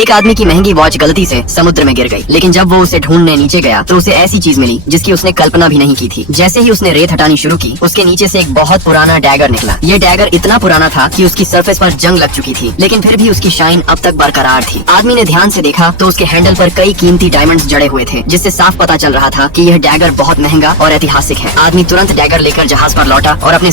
एक आदमी की महंगी वॉच गलती से समुद्र में गिर गई, लेकिन जब वो उसे ढूंढने नीचे गया तो उसे ऐसी चीज मिली जिसकी उसने कल्पना भी नहीं की थी। जैसे ही उसने रेत हटानी शुरू की, उसके नीचे से एक बहुत पुराना डैगर निकला। ये डैगर इतना पुराना था कि उसकी सरफेस पर जंग लग चुकी थी, लेकिन फिर भी उसकी शाइन अब तक बरकरार थी। आदमी ने ध्यान से देखा तो उसके हैंडल पर कई कीमती डायमंड्स जड़े हुए थे, जिससे साफ पता चल रहा था कि यह डैगर बहुत महंगा और ऐतिहासिक है। आदमी तुरंत डैगर लेकर जहाज पर लौटा और अपने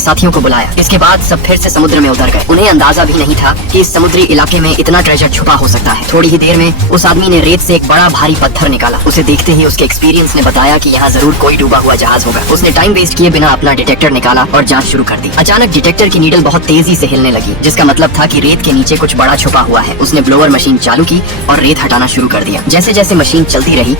साथियों को बुलाया। इसके बाद सब फिर से समुद्र में उतर गए। उन्हें अंदाजा भी नहीं था कि इस समुद्री इलाके में इतना ट्रेजर छुपा हो सकता है। थोड़ी ही देर में उस आदमी ने रेत से एक बड़ा भारी पत्थर निकाला। उसे देखते ही उसके एक्सपीरियंस ने बताया कि यहाँ जरूर कोई डूबा हुआ जहाज होगा। उसने टाइम वेस्ट किए बिना अपना डिटेक्टर निकाला और जांच शुरू कर दी। अचानक डिटेक्टर की नीडल बहुत तेजी से हिलने लगी, जिसका मतलब था कि रेत के नीचे कुछ बड़ा छुपा हुआ है। उसने ब्लोअर मशीन चालू की और रेत हटाना शुरू कर दिया। जैसे जैसे मशीन चलती रही,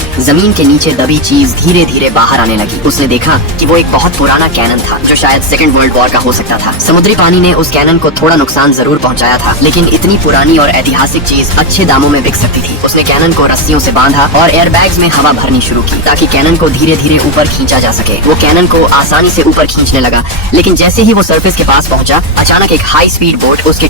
जमीन के नीचे दबी चीज धीरे धीरे बाहर आने लगी। उसने देखा कि वो एक बहुत पुराना कैनन था, जो शायद सेकेंड वर्ल्ड वॉर का हो सकता था। समुद्री पानी ने उस कैनन को थोड़ा नुकसान जरूर पहुंचाया था, लेकिन इतनी पुरानी और ऐतिहासिक चीज अच्छे दामों में बिक सकती थी। उसने कैनन को रस्सियों से बांधा और एयरबैग्स में हवा भरनी शुरू की, ताकि कैनन को धीरे धीरे ऊपर खींचा जा सके। वो कैनन को आसानी से ऊपर खींचने लगा, लेकिन जैसे ही वो सरफेस के पास पहुंचा, अचानक एक हाई स्पीड बोट उसके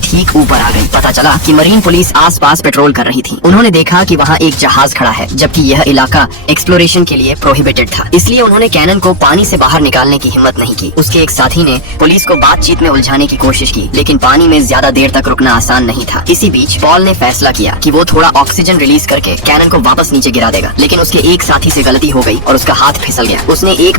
ठीक ऊपर आ गई। पता चला कि मरीन पुलिस आसपास पेट्रोल कर रही थी। उन्होंने देखा कि वहाँ एक जहाज खड़ा है, जबकि यह इलाका एक्सप्लोरेशन के लिए प्रोहिबिटेड था। इसलिए उन्होंने कैनन को पानी से बाहर निकालने की हिम्मत नहीं की। उसके एक साथी ने पुलिस को बातचीत में उलझाने की कोशिश की, लेकिन पानी में ज्यादा देर तक रुकना आसान नहीं था। इसी बीच पॉल ने फैसला किया कि वो थोड़ा ऑक्सीजन रिलीज करके कैनन को वापस नीचे गिरा देगा, लेकिन उसके एक साथी से गलती हो गई और उसका हाथ फिसल गया। उसने एक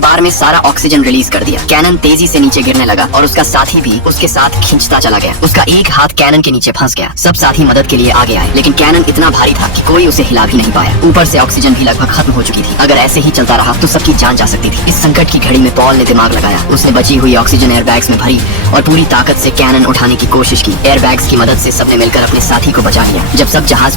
बार में सारा ऑक्सीजन रिलीज कर दिया। कैनन तेजी से नीचे गिरने लगा और उसका साथी भी उसके साथ खींचता चला गया। उसका एक हाथ कैनन के नीचे फंस गया। सब साथी मदद के लिए आगे आए, लेकिन कैनन इतना भारी था कि कोई उसे हिला भी नहीं पाया। ऊपर से ऑक्सीजन भी लगभग खत्म हो चुकी थी। अगर ऐसे ही चलता रहा तो सबकी जान जा सकती थी। इस संकट की घड़ी में पॉल ने दिमाग लगाया। उसने बची हुई ऑक्सीजन एयरबैग्स में भरी और पूरी ताकत से कैनन उठाने की कोशिश की। एयरबैग्स की मदद से सबने मिलकर अपने साथी को बचा लिया। जब सब जहाज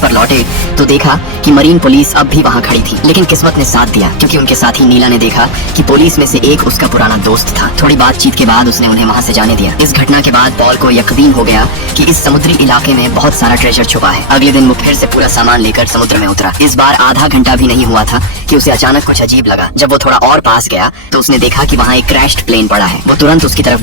पर लौटे तो देखा कि मरीन पुलिस अब भी वहाँ खड़ी थी, लेकिन किस्मत ने साथ दिया, क्योंकि उनके साथी नीला ने देखा कि पुलिस में से एक उसका पुराना दोस्त था। थोड़ी बातचीत के बाद उसने उन्हें वहाँ से जाने दिया। इस घटना के बाद पॉल को यकीन हो गया कि इस समुद्री इलाके में बहुत सारा ट्रेजर छुपा है। अगले दिन वो फिर से पूरा सामान लेकर समुद्र में उतरा। इस बार आधा घंटा भी नहीं हुआ था कि उसे अचानक कुछ अजीब लगा। जब वो थोड़ा और पास गया तो उसने देखा कि वहाँ एक क्रैश्ड प्लेन पड़ा है। वो तुरंत उसकी तरफ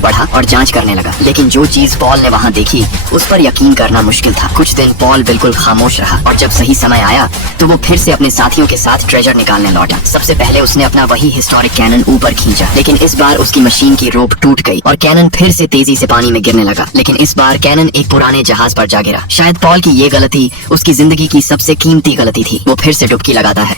बढ़ा और जांच करने लगा, लेकिन जो चीज पॉल ने वहाँ देखी उस पर यकीन करना मुश्किल था। कुछ दिन पॉल बिल्कुल खामोश रहा और जब सही समय आया तो वो फिर से अपने साथियों के साथ ट्रेजर निकालने लौटा। सबसे पहले उसने अपना वही हिस्टोरिक कैनन ऊपर खींचा, लेकिन इस बार उसकी मशीन की रोप टूट गई और कैनन फिर से तेजी से पानी में गिरने लगा। लेकिन इस बार कैनन एक पुराने जहाज पर जा गिरा। शायद पॉल की ये गलती उसकी जिंदगी की सबसे कीमती गलती थी। वो फिर से डुबकी लगाता है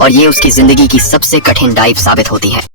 और ये उसकी जिंदगी की सबसे कठिन डाइव साबित होती है।